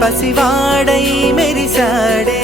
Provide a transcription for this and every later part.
పసివాడై మెరిసాడే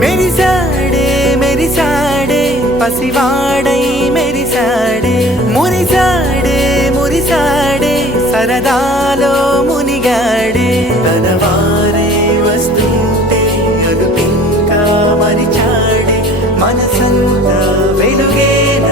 మెరిసాడే మెరిసాడే పసివాడై మెరిసాడే మురిసాడే మురిసాడే సరదాలో మునిగాడే తనవారే వస్తుంటే అదుపింకా మరిచాడే మనసంతా వెలుగేన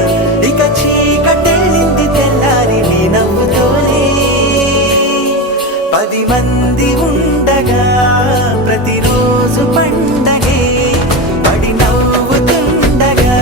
ఇక చీకటెళ్ళింది తెల్లారి నీ నవ్వుతోనే 10 మంది ఉండగా ప్రతిరోజు పండగే పడి నవ్వుతుండగా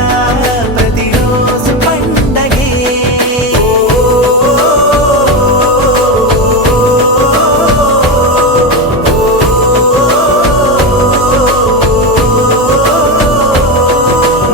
ప్రతిరోజు పండగే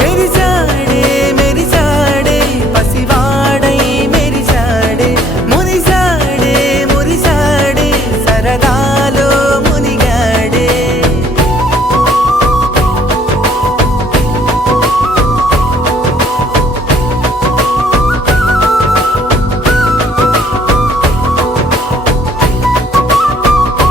మెరిసాడే మెరిసాడే పసివాడై మెరిసాడే మురిసాడే మురిసాడే సరదాలో మునిగాడే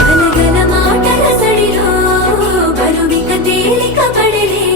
గలగల మాటల సడిలో బరువిక తేలిక పడలే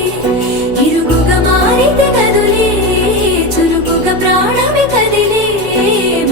ఇరుగుగా మారితే కదులే చురుకుగా ప్రాణమే కదిలే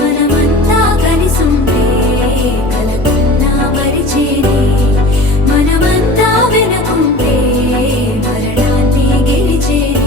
మనమంతా కలిసుంటే కలకున్నా మరిచేనే మనమంతా వెనకుంటే మరణాన్ని గెలిచేనే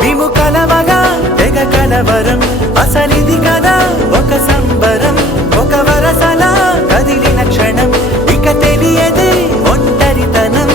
మేము కలవగా తెగ కలవరం అసలిది కదా ఒక సంబరం ఒక వరసలా కదిలిన క్షణం ఇక తెలియదే ఒంటరితనం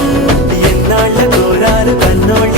ఎన్నాళ్ళ కోరారు కన్నోళ్ళ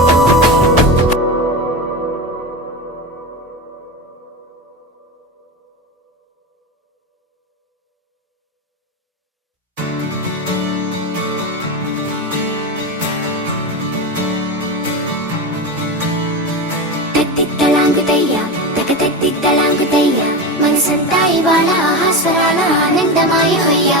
ఇవాళ ఆహాస్వరాల ఆనందమాయ హొయ్యా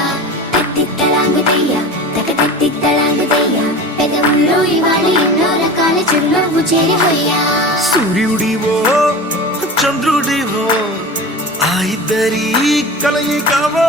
తత్తిత్తలాంగుదయ్య తక తత్తిత్తలాంగుదయ్య పెదవుల్లో ఇవాళ ఎన్నో రకాల చిరునవ్వు చేరి హొయ్యా సూర్యుడివో చంద్రుడివో ఆ ఇద్దరి కలయికవో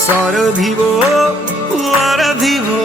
సారథివో వారధివో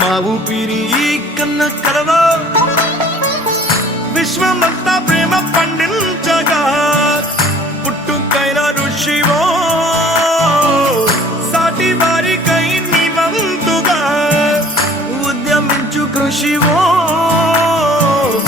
మా ఊపిరి కన్న కలవో విశ్వమంతా ప్రేమ పండించగా పుట్టుకైన ఋషివో సాటి వారికై నిమంతుగా ఉద్యమించు కృషివో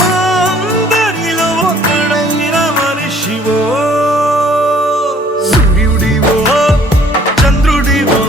అందరిలో ఒకడైన మనిషివో సూర్యుడివో చంద్రుడివో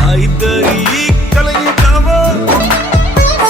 ఆ ఇద్దరి కలయికవో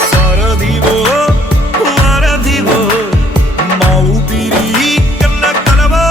సారథివో వారధివో మా ఊపిరి కన్న కలవో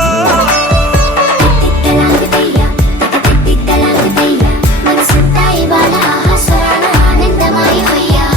తత్తిత్తలాంగుదయ్య తక తత్తిత్తలాంగుదయ్య మనసంతా ఇవాళ ఆహాస్వరాల ఆనందమాయ హొయ్యా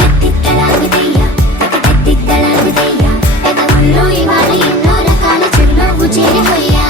తత్తిత్తలాంగుదయ్య తక తత్తిత్తలాంగుదయ్య పెదవుల్లో ఇవాళ ఎన్నో రకాల చిరునవ్వు చేరి హొయ్యా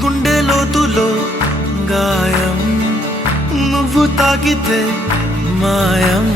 గుండె లోతులో గాయం నువ్వు తాకితే మాయం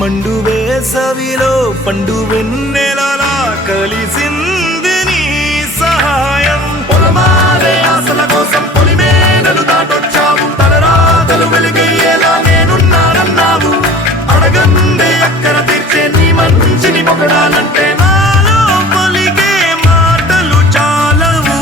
మండు వేసవిలో పండు వెన్నెలలా కలిసింది నీ సహాయం పొలమారే ఆశల కోసం పొలిమేనలు దాటొచ్చావు తలరాతలు వెలుగయ్యేలా నేనున్నానన్నావు అడగందే అక్కర తీర్చే నీ మంచిని పొగడాలంటే నాలో పలికే మాటలు చాలవు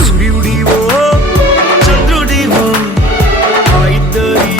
సూర్యుడివో చంద్రుడివో ఆ ఇద్దరి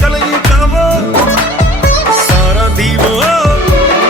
కలయికవో సారథివో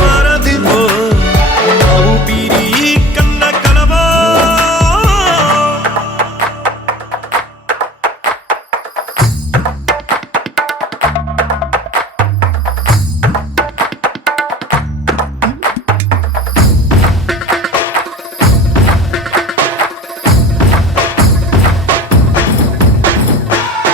వారధివో మా ఊపిరి కన్న కలవో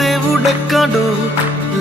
దేవుడెక్కడో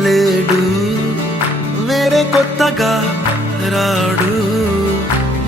లేడు వేరే కొత్తగా రాడు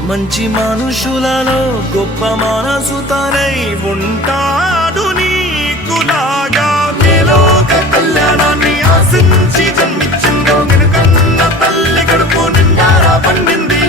మంచి మనుషులలో గొప్ప మనసు తనై ఉంటాడు నీకులాగా మేలోక కళ్యాణాన్ని ఆశించి జన్మించిందో నిన్నుకన్న తల్లి కడుపు నిండారా పండింది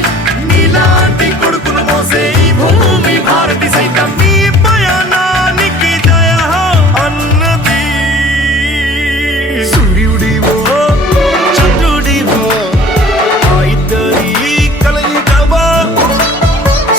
నీలాంటి కొడుకును మోసే ఈ భూమి భారతి సైతం నీ పయనానికి జయ అన్నది సూర్యుడివో చంద్రుడివో ఆ ఇద్దరి కలయికవో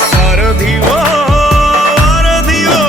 సారథివో వారధివో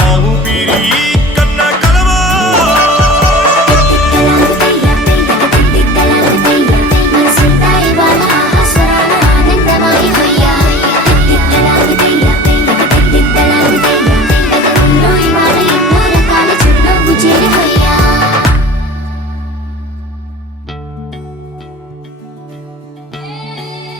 మా ఊపిరి కన్న కలవో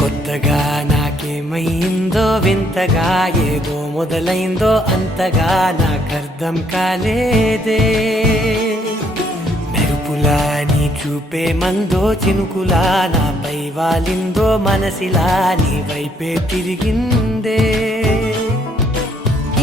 కొత్తగా నాకేమైందో వింతగా ఏదో మొదలైందో అంతగా నాకర్థం కాలేదే మెరుపులా నీ చూపే మందో చినుకులా నాపై వాలిందో మనసిలా నీ వైపే తిరిగిందే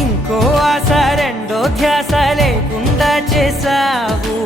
ఇంకో ఆశ రెండో ధ్యాస లేకుండా చేసావు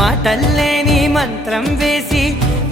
మాటల్లేని మంత్రం వేసి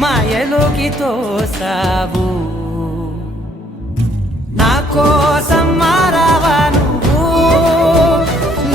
మాయలోకి తోసావు నా కోసం మారావా నువ్వు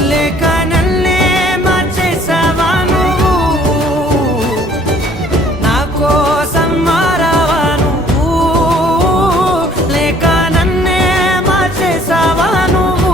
లేక నన్నే మార్చేసావా నువ్వు నా కోసం మారావా నువ్వు లేక నన్నే మార్చేసావా నువ్వు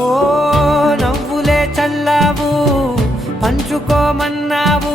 ఓ నవ్వులే చల్లావు పంచుకోమన్నావు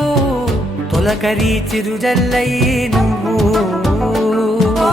తొలకరి చిరుజల్లై నువ్వు ఓ,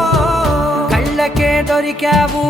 కళ్ళకే దొరికావు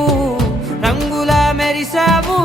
రంగులా మెరిసావు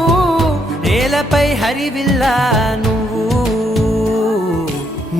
నేలపై హరివిల్లా నువ్వు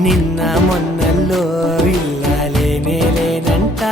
నిన్న మొన్నల్లో ఇల్లాలేనే లేనంట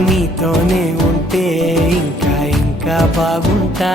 నీతోనే ఉంటే ఇంకా ఇంకా బాగుంటా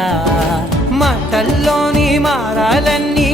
మాటల్లోని మారాలన్నీ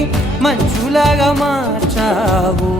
మంచులాగా మార్చావు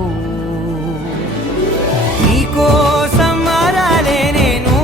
నీకోసం మారాలే నేను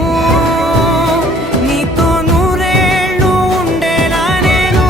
నీతో నూరేళ్ళు ఉండేలా నేను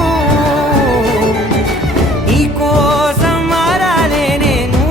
నీకోసం మారాలే నేను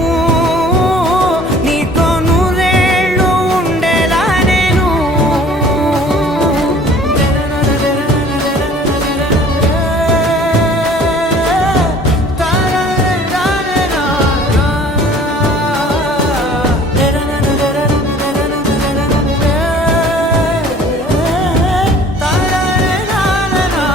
నీతో నూరేళ్ళు ఉండేలా నేను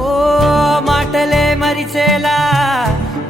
ఓ మాటలే మరిచేలా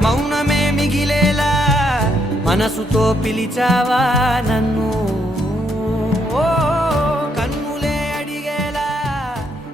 మౌనమే మిగిలేలా మనసుతో పిలిచావా నన్ను ఓ కన్నులే అడిగేలా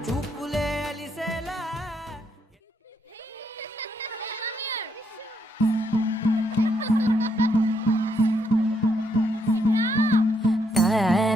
చూపులే అలిసేలా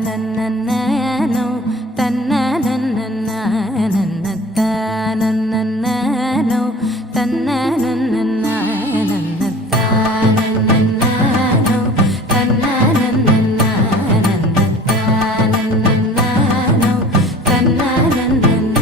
తనననననో తనననననన తనననననో తనననననన తనననననో తనననననన తనననననో తనననననన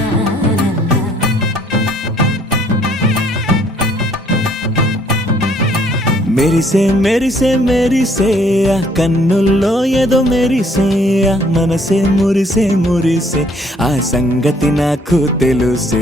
మెరిసే మెరిసే మెరిసే ఆ కన్నుల్లో ఏదో మెరిసే ఆ మనసే మురిసే మురిసే ఆ సంగతి నాకు తెలుసే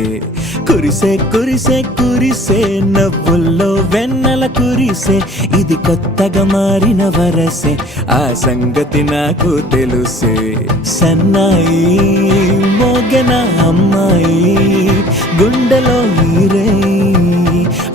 కురిసే కురిసే కురిసే నవ్వుల్లో వెన్నెల కురిసే ఇది కొత్తగా మారిన వరసే ఆ సంగతి నాకు తెలుసే సన్నాయి మోగెన అమ్మాయి గుండెలో ఈరే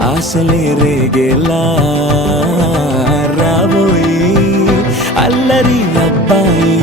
ఆశలే రేగేలా రాబోయి అల్లరి అబ్బాయి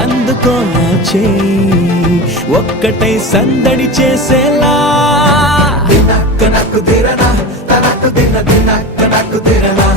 అందుకో నా చేయి ఒక్కటై సందడి చేసేలా దినక్క నాకు దిరనా తనకు దిన దినక్క నాకు దిరనా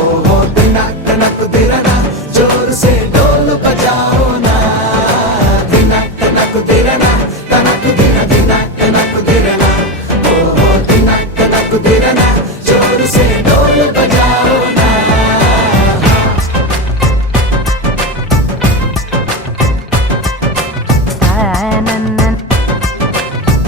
ఓహో దినక్క నాకు దిరనా జోరు సే డోలు బజాओ నా దినక్క నాకు దిరనా తనకు దిన దినక్క నాకు దిరనా ఓహో దినక్క నాకు దిరనా జోరు సే డోలు బజాओ నా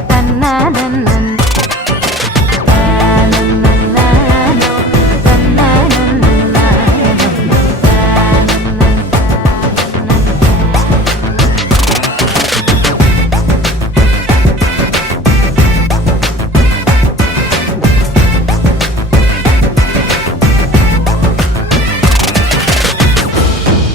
తనననననో తనననననో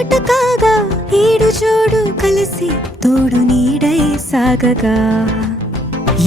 ఒకట కాగా ఈడు జోడు కలిసి తోడు నీడై సాగగా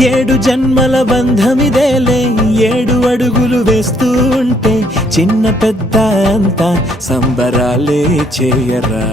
7 జన్మల బంధమిదేలే 7 అడుగులు వేస్తూ ఉంటే చిన్న పెద్ద అంతా సంబరాలే చేయరా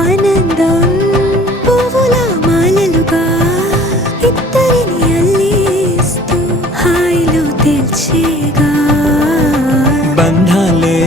ఆనందం పువ్వుల మాలలుగా ఇద్దరిని అల్లేస్తూ హాయిలో తేల్చేగా బంధాలే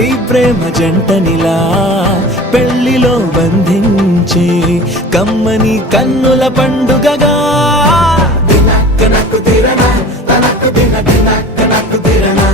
ఈ ప్రేమ జంటనిలా పెళ్లిలో బంధించి కమ్మని కన్నుల పండుగగా దినక్కనకు తిరనా తనకు దిన దినక్కనకు తిరనా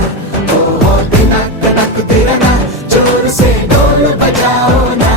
ఓ దినక్కనకు తిరనా జోరు సే డోలు బజాओ నా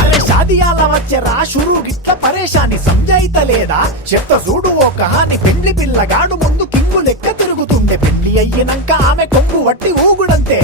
అరే షాదియాల వచ్చెరా షురు గిట్ల పరేషాని సంజాయితలేదా చెత్త చూడు ఓ కహాని పెండ్లి పిల్లగాడు ముందు కింగు లెక్క తిరుగుతుండే పెళ్లి అయ్యినంక ఆమె కొంగు వట్టి ఊగుడంతే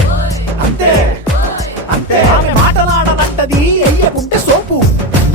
అంతే అంతే ఆమె మాటలాడనంటది అయ్యకుంటే సోపు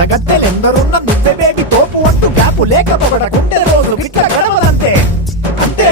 నగత్తెలెందరున్న నువ్వే బేబీ తోపు అంటూ గ్యాపు లేక పొగడకుంటే రోజు గిట్ల గడవదంతే అంతే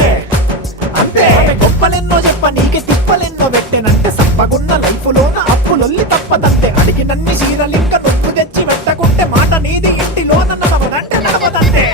అంతే ఆమె గొప్పలెన్నో చెప్ప నీకే తిప్పలెన్నో పెట్టెనంటే సప్పగున్న లైఫ్ లోన అప్పులొల్లి తప్పదంతే అడిగినన్ని చీరలింక నువ్వు తెచ్చి పెట్టకుంటే మాట నీది ఇంటిలోన నడవదంటే నడవదంతే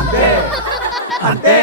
అంతే అంతే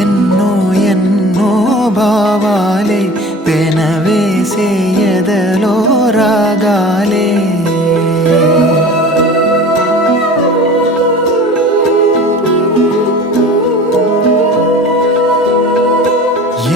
ఎన్నో ఎన్నో భావాలే పెనవేసే ఎదలో రాగాలే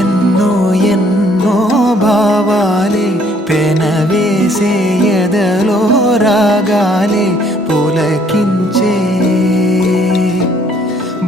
ఎన్నో ఎన్నో భావాలే పెనవేసే ఎదలో రాగాలే పులకించే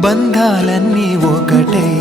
బంధాలన్నీ ఒకటై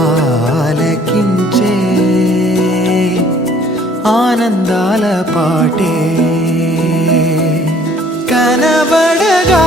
ఆలకించే ఆనందాల పాటే కనబడగా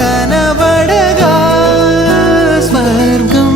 కనబడగా స్వర్గం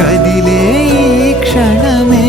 కదిలే ఈ క్షణమే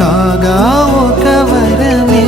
కాగా ఒక వరమే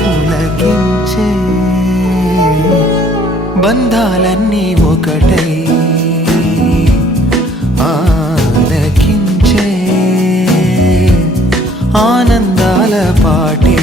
పులకించే బంధాలన్నీ ఒకటై ఆలకించే ఆనందాల పాటే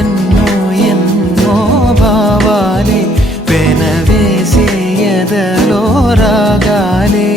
ఎన్నో ఎన్నో భావాలే పెనవేసే ఎదలో రాగాలే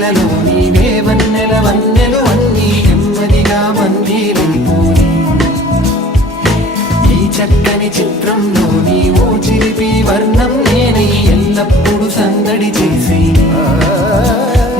వెన్నెలలో నీవే వన్నెల వన్నెలు అన్నీ నెమ్మదిగా మందిరైపోయి ఈ చక్కని చిత్రంలో నీవు చిలిపి వర్ణం నేనై ఎల్లప్పుడూ సందడి చేసి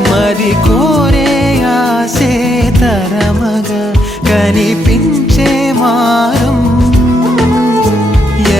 మరి కోరే ఆసే తరమగా కనిపించే మారం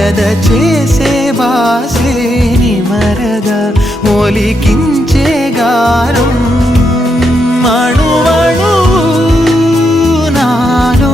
ఎద చేసే బాసే నిమరగా ఒలికించే గారం అణువణు నాలో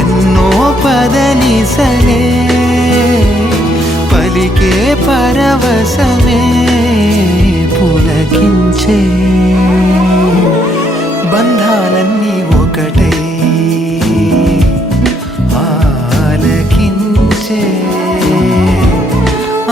ఎన్నో పదనిసలే పలికే పరవశమే పులకించే బంధాలన్నీ ఒకటై ఆలకించే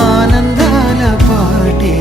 ఆనందాల పాటే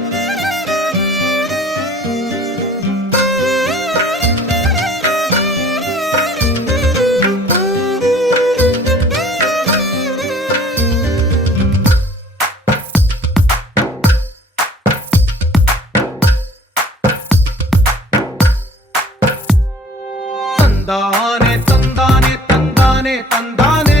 తందానే తందానే తందానే తందానే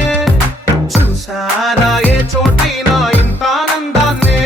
చూసారా ఏ చోటైనా ఇంత ఆనందాన్నే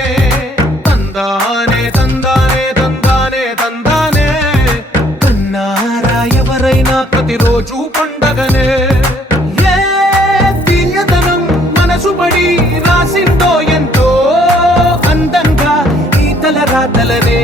తందానే తందానే తందానే తందానే కన్నారా ఎవరైనా ప్రతిరోజు పండగనే ఏ తీయదనం మనసు పడి రాసిందో ఎంతో అందంగా ఈ తల రాతలనే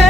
ఏ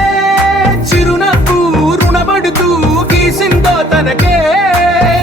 చిరునవ్వు రుణపడుతూ గీసిందో తనకే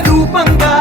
రూపంగా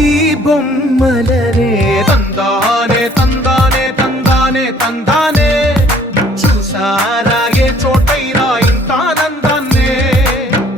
ఈ బొమ్మలనే తందానే తందానే తందానే తందానే చూసారా ఏ చోటైనా ఇంత ఆనందాన్నే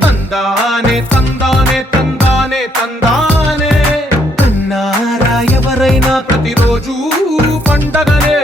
తందానే తందానే తందానే తందానే కన్నారా ఎవరైనా ప్రతిరోజు పండగనే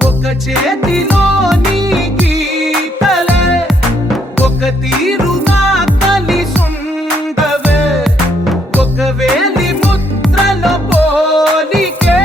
ఒక చేతిలో నీ గీతలే ఒక తీరుగా కలిసుండవే ఒక వేలి ముద్రలో పోలికే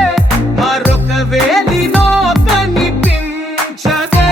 మరొక వేలిలో కనిపించదే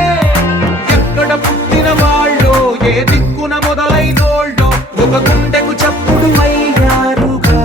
ఎక్కడ పుట్టిన వాళ్ళో ఏ దిక్కున మొదలైనోళ్ళో ఒక గుండెకు చప్పుడు అయ్యారుగా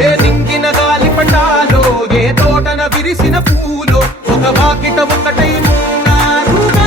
ఏ దింగిన గాలి పటాలో ఏ తోటన విరిసిన పూలో ఒక వాకిట ఒకటై ఉన్నారుగా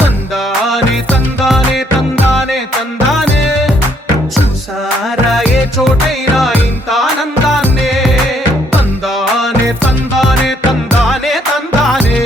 తందానే తందానే తందానే తందానే చూసారా ఏ చోటైనా ఇంత ఆనందాన్నే తందానే తందానే తందానే తందానే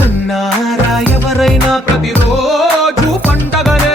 కన్నారా ఎవరైనా ప్రతిరోజు పండగనే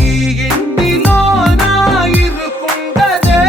ఈ ఇంటిలో నా ఇరుకుండదే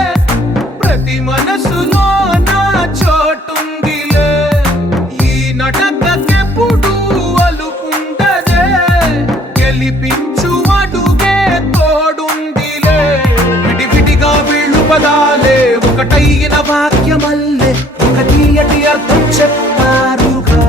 ప్రతి మనసులో నా చోటుందిలే ఈ నటకెప్పుడు అలుకుండదే గెలిపించు అడుగే తోడుందిలే విడివిడిగా వీళ్ళు పదాలే ఒకటైన వాక్యమల్లే ఒక తీయటి అర్థం చెప్పారుగా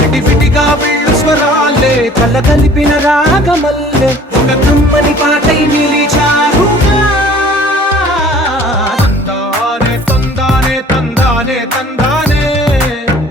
విడివిడిగా వీళ్ళు స్వరాలే కల కలిపిన రాగమల్లే ఒక కమ్మని పాటై నిలిచారుగా తందానే తందానే తందానే తందానే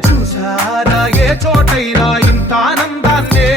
చూసారా ఏ చోటైనా ఇంత ఆనందాన్నే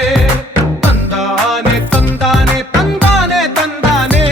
తందానే తందానే తందానే తందానే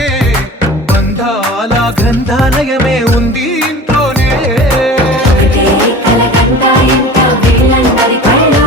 బంధాల గ్రంథాలయం నిజమే ఉంది ఇంట్లోనే. ఒకటే కలకంట ఇంట వీళ్ళందరి కళ్ళు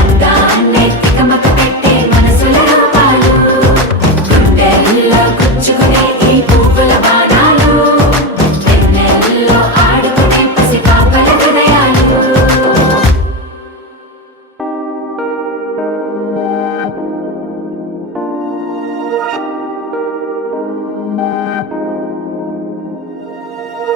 అందాన్నే తికమక పెట్టే మనసుల రూపాలు గుండెల్లో గుచ్చుకునే ఈ పువ్వుల బాణాలు వెన్నెల్లో ఆడుకునే పసిపాపల హృదయాలు.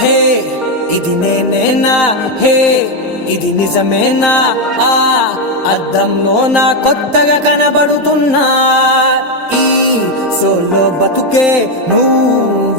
హే ఇది నేనేనా, హే ఇది నిజమేనా, ఆ అద్దంలో నా కొత్తగా కనబడుతున్నా. ఈ సోలో బతుకే నువ్వు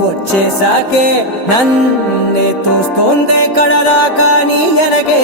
వచ్చేసాకే నన్నే తోస్తోందే కడదాకా నీ ఎనగే.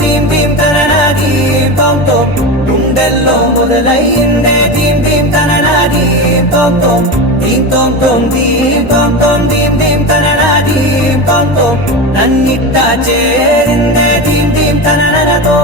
దీం దీం తననా దీం తోం తోం గుండెల్లో మొదలయ్యిందే దీం దీం తననా దీం తోం తోం దీం తోం తోం దీం తోం తోం దీం దీం తననా దీం తోం తోం నన్నిట్టా చేరిందే దీం దీం తననతో.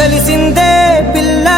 కలిసిందే పిల్ల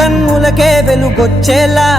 కన్నులకే వెలుగొచ్చేలా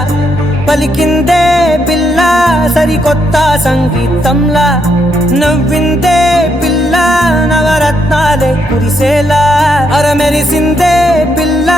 పలికిందే పిల్ల సరికొత్త సంగీతంలా నవ్విందే పిల్ల నవరత్నాలే కురిసేలా అరమెరిసిందే పిల్ల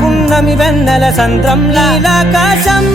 పున్నమి వెన్నెల సంద్రంలా. ఆకాశం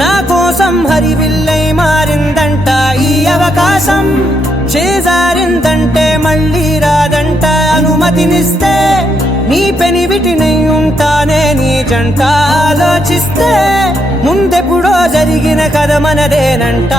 నా కోసం హరివిల్లై మారిందంట ఈ అవకాశం చేజారిందంటే మళ్ళీ రాదంట. అనుమతినిస్తే నీ పెనివిటినై ఉంటానే నీ జంట. ఆలోచిస్తే ముందెప్పుడో జరిగిన కథ మనదేనంట.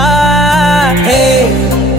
హే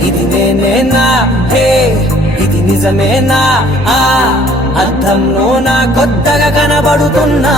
ఇది నేనేనా, హే ఇది నిజమేనా, ఆ అద్దంలో నా కొత్తగా కనబడుతున్నా.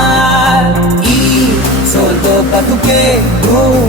ఈ సోల్తో బతుకే నువ్వు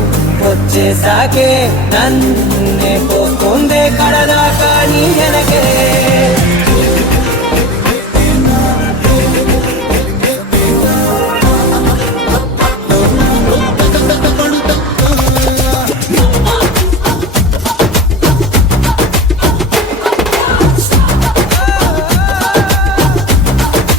వచ్చేసాకే నన్నే పోస్తోందే కడదాకా నీ వెనకే.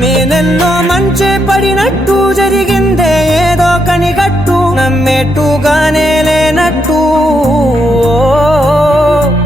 మేనెల్లో మంచే పడినట్టు జరిగిందే ఏదో కనిగట్టు నమ్మేట్టుగానే లేనట్టు.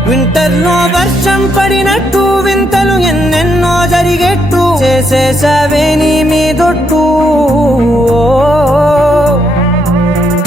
వింటర్లో వర్షం పడినట్టు వింతలు ఎన్నెన్నో జరిగేట్టు చేసేసావే నీ మీదొట్టు.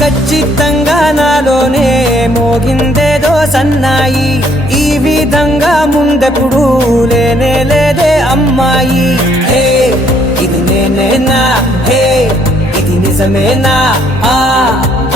ఖచ్చితంగా నాలోనే మోగిందేదో సన్నాయి ఈ విధంగా ముందెప్పుడు లేనే లేదే అమ్మాయి. హే ఇది నేనేనా, హే ఇది నిజమేనా, ఆ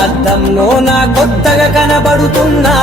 అద్దంలో నా కొత్తగా కనబడుతున్నా.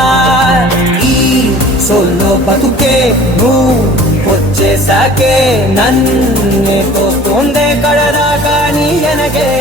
ఈ సోల్లో బతుకే నువ్వు వచ్చేసాకే నన్నే తోస్తోందే కడదాకా నీ వెనకే.